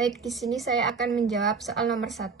Baik, di sini saya akan menjawab soal nomor 1.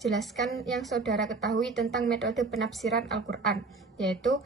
Jelaskan yang saudara ketahui tentang metode penafsiran Al-Quran, yaitu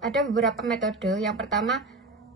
ada beberapa metode. Yang pertama,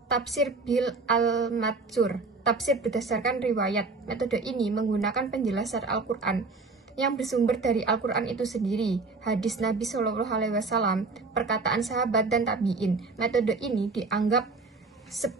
tafsir bil al-matsur, tafsir berdasarkan riwayat. Metode ini menggunakan penjelasan Al-Quran yang bersumber dari Al-Quran itu sendiri, hadis Nabi Shallallahu Alaihi Wasallam, perkataan sahabat dan tabiin. Metode ini dianggap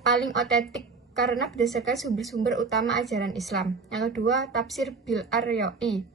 paling otentik karena berdasarkan sumber-sumber utama ajaran Islam. Yang kedua, tafsir bil ra'ihi,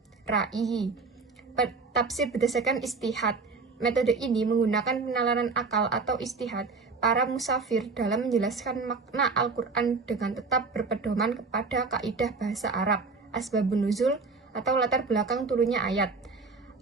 tafsir berdasarkan istihad. Metode ini menggunakan penalaran akal atau istihad para musafir dalam menjelaskan makna Al-Quran dengan tetap berpedoman kepada kaidah bahasa Arab, asbabun nuzul atau latar belakang turunnya ayat,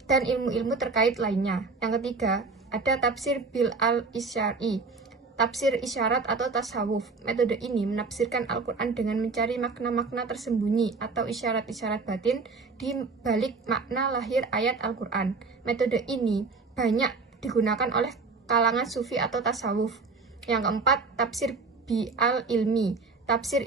dan ilmu-ilmu terkait lainnya. Yang ketiga, ada tafsir bil al-isyari, tafsir isyarat atau tasawuf. Metode ini menafsirkan Al-Quran dengan mencari makna-makna tersembunyi atau isyarat-isyarat batin di balik makna lahir ayat Al-Quran. Metode ini banyak digunakan oleh kalangan sufi atau tasawuf. Yang keempat, tafsir bi-al-ilmi, tafsir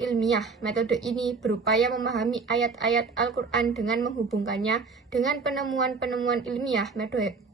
ilmiah. Metode ini berupaya memahami ayat-ayat Al-Quran dengan menghubungkannya dengan penemuan-penemuan ilmiah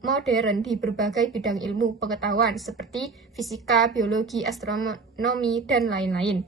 modern di berbagai bidang ilmu pengetahuan seperti fisika, biologi, astronomi, dan lain-lain.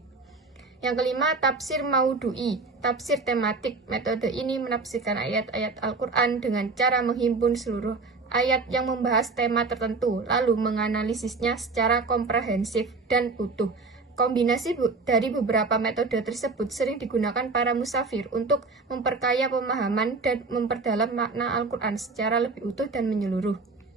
Yang kelima, tafsir maudu'i, tafsir tematik. Metode ini menafsirkan ayat-ayat Al-Quran dengan cara menghimpun seluruh ayat yang membahas tema tertentu, lalu menganalisisnya secara komprehensif dan utuh. Kombinasi dari beberapa metode tersebut sering digunakan para musafir untuk memperkaya pemahaman dan memperdalam makna Al-Quran secara lebih utuh dan menyeluruh.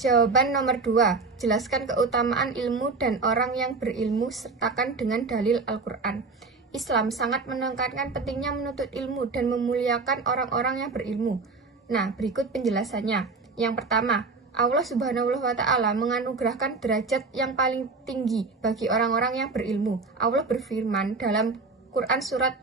Jawaban nomor 2. Jelaskan keutamaan ilmu dan orang yang berilmu sertakan dengan dalil Al-Quran. Islam sangat menekankan pentingnya menuntut ilmu dan memuliakan orang-orang yang berilmu. Nah, berikut penjelasannya. Yang pertama, Allah Subhanahu wa Ta'ala menganugerahkan derajat yang paling tinggi bagi orang-orang yang berilmu. Allah berfirman dalam Quran surat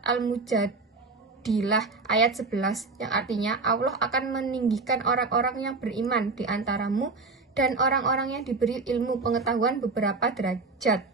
Al-Mujadilah ayat 11, yang artinya Allah akan meninggikan orang-orang yang beriman di antaramu dan orang-orang yang diberi ilmu pengetahuan beberapa derajat.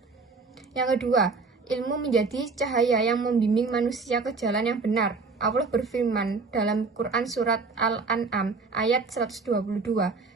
Yang kedua, ilmu menjadi cahaya yang membimbing manusia ke jalan yang benar. Allah berfirman dalam Quran surat Al-An'am ayat 122,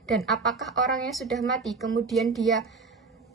dan apakah orang yang sudah mati kemudian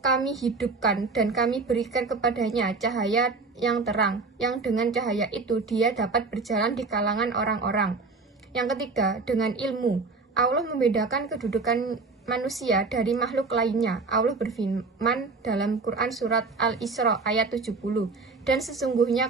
kami hidupkan dan kami berikan kepadanya cahaya yang terang, yang dengan cahaya itu dia dapat berjalan di kalangan orang-orang. Yang ketiga, dengan ilmu Allah membedakan kedudukan manusia dari makhluk lainnya. Allah berfirman dalam Quran surat Al-Isra ayat 70, dan sesungguhnya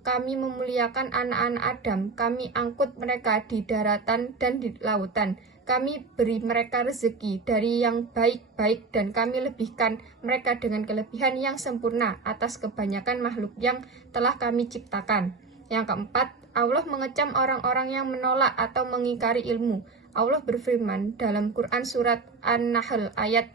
kami memuliakan anak-anak Adam, kami angkut mereka di daratan dan di lautan, kami beri mereka rezeki dari yang baik-baik, dan kami lebihkan mereka dengan kelebihan yang sempurna atas kebanyakan makhluk yang telah kami ciptakan. Yang keempat, Allah mengecam orang-orang yang menolak atau mengingkari ilmu. Allah berfirman dalam Quran surat An-Nahl ayat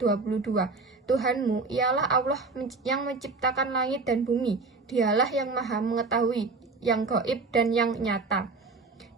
22, Tuhanmu ialah Allah yang menciptakan langit dan bumi, dialah yang maha mengetahui yang gaib dan yang nyata.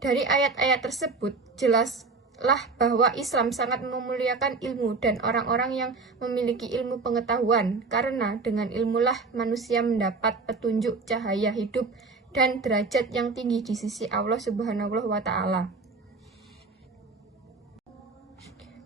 Dari ayat-ayat tersebut, jelaslah bahwa Islam sangat memuliakan ilmu dan orang-orang yang memiliki ilmu pengetahuan, karena dengan ilmulah manusia mendapat petunjuk, cahaya hidup, dan derajat yang tinggi di sisi Allah Subhanahu wa Ta'ala.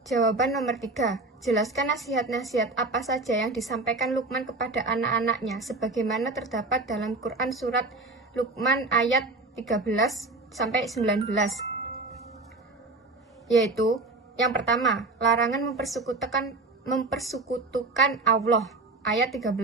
Jawaban nomor 3. Jelaskan nasihat-nasihat apa saja yang disampaikan Luqman kepada anak-anaknya sebagaimana terdapat dalam Quran surat Luqman ayat 13-19. Yaitu, yang pertama, larangan mempersekutukan Allah ayat 13.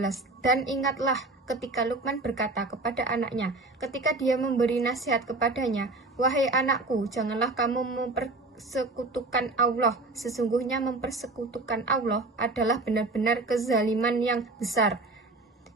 Dan ingatlah ketika Luqman berkata kepada anaknya ketika dia memberi nasihat kepadanya, wahai anakku, janganlah kamu mempersekutukan Allah. Sesungguhnya mempersekutukan Allah adalah benar-benar kezaliman yang besar.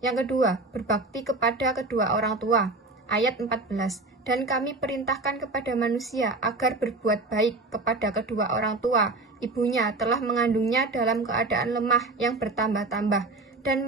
Yang kedua, berbakti kepada kedua orang tua. Ayat 14. Dan kami perintahkan kepada manusia agar berbuat baik kepada kedua orang tua. Ibunya telah mengandungnya dalam keadaan lemah yang bertambah-tambah dan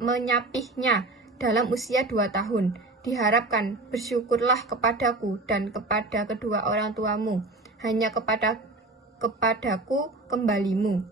menyapihnya dalam usia 2 tahun. Diharapkan bersyukurlah kepadaku dan kepada kedua orang tuamu. Hanya kepadaku kembalimu.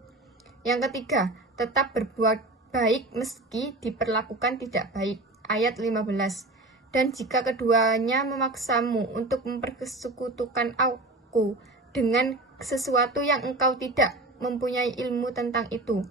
Yang ketiga, tetap berbuat baik meski diperlakukan tidak baik. ayat 15. Dan jika keduanya memaksamu untuk mempersekutukan aku dengan sesuatu yang engkau tidak mempunyai ilmu tentang itu,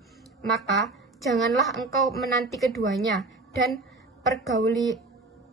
maka janganlah engkau menanti keduanya, dan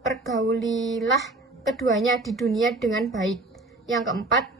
pergaulilah keduanya di dunia dengan baik. Yang keempat,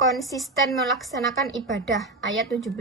konsisten melaksanakan ibadah, ayat 17.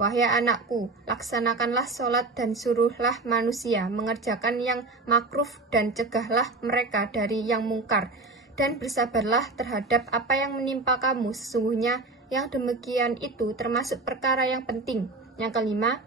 Wahai anakku, laksanakanlah sholat dan suruhlah manusia mengerjakan yang makruf dan cegahlah mereka dari yang mungkar. Dan bersabarlah terhadap apa yang menimpa kamu, sesungguhnya yang demikian itu termasuk perkara yang penting. Yang kelima,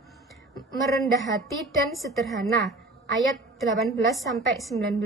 merendah hati dan sederhana, ayat 18-19.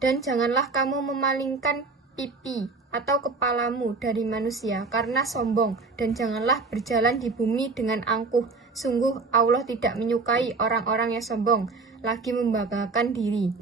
Dan janganlah kamu memalingkan pipi atau kepalamu dari manusia karena sombong, dan janganlah berjalan di bumi dengan angkuh. Sungguh Allah tidak menyukai orang-orang yang sombong lagi membanggakan diri.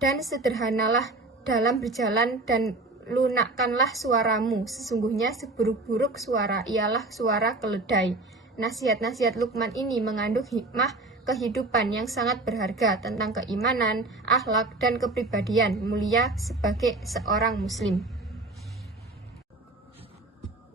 Dan sederhanalah dalam berjalan dan lunakkanlah suaramu. Sesungguhnya seburuk-buruk suara ialah suara keledai. Nasihat-nasihat Luqman ini mengandung hikmah kehidupan yang sangat berharga tentang keimanan, akhlak, dan kepribadian mulia sebagai seorang muslim.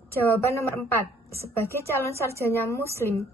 Jawaban nomor 4. Sebagai calon sarjana muslim,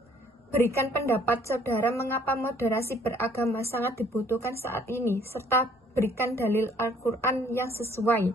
berikan pendapat saudara mengapa moderasi beragama sangat dibutuhkan saat ini, serta berikan dalil Al-Quran yang sesuai.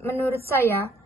Menurut saya,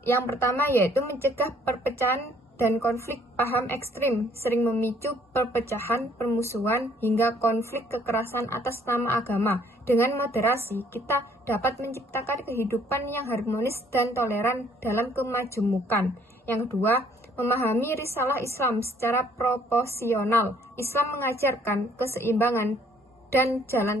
yang pertama yaitu mencegah perpecahan dan konflik paham ekstrim, sering memicu perpecahan, permusuhan, hingga konflik kekerasan atas nama agama. Dengan moderasi, kita dapat menciptakan kehidupan yang harmonis dan toleran dalam kemajemukan. Yang kedua, memahami risalah Islam secara proporsional. Islam mengajarkan keseimbangan dan jalan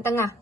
tengah.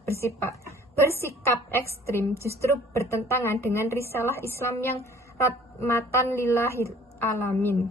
Bersikap ekstrim justru bertentangan dengan risalah Islam yang rahmatan lillahil alamin.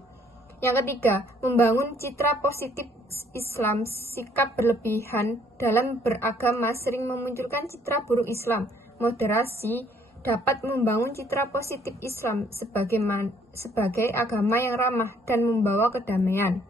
Yang ketiga, membangun citra positif Islam. Sikap berlebihan dalam beragama sering memunculkan citra buruk Islam. Moderasi dapat membangun citra positif Islam sebagai agama yang ramah dan membawa kedamaian.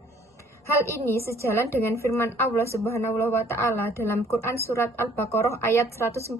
Hal ini sejalan dengan firman Allah Subhanahu wa Ta'ala dalam Quran Surat Al-Baqarah ayat 143.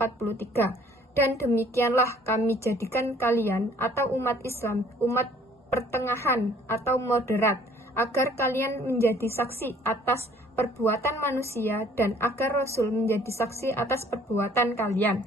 Dan demikianlah kami jadikan kalian atau umat Islam, umat pertengahan atau moderat, agar kalian menjadi saksi atas perbuatan manusia dan agar Rasul menjadi saksi atas perbuatan kalian.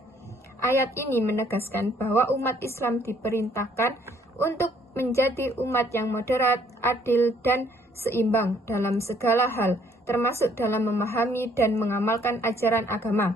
Ayat ini menegaskan bahwa umat Islam diperintahkan untuk menjadi umat yang moderat, adil, dan seimbang dalam segala hal, termasuk dalam memahami dan mengamalkan ajaran agama.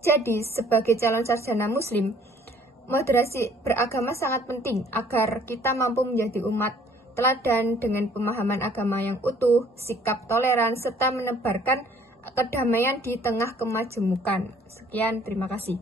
Jadi, sebagai calon sarjana muslim, moderasi beragama sangat penting agar kita mampu menjadi umat teladan dengan pemahaman agama yang utuh, sikap toleran, serta menebarkan kedamaian di tengah kemajemukan. Sekian, terima kasih.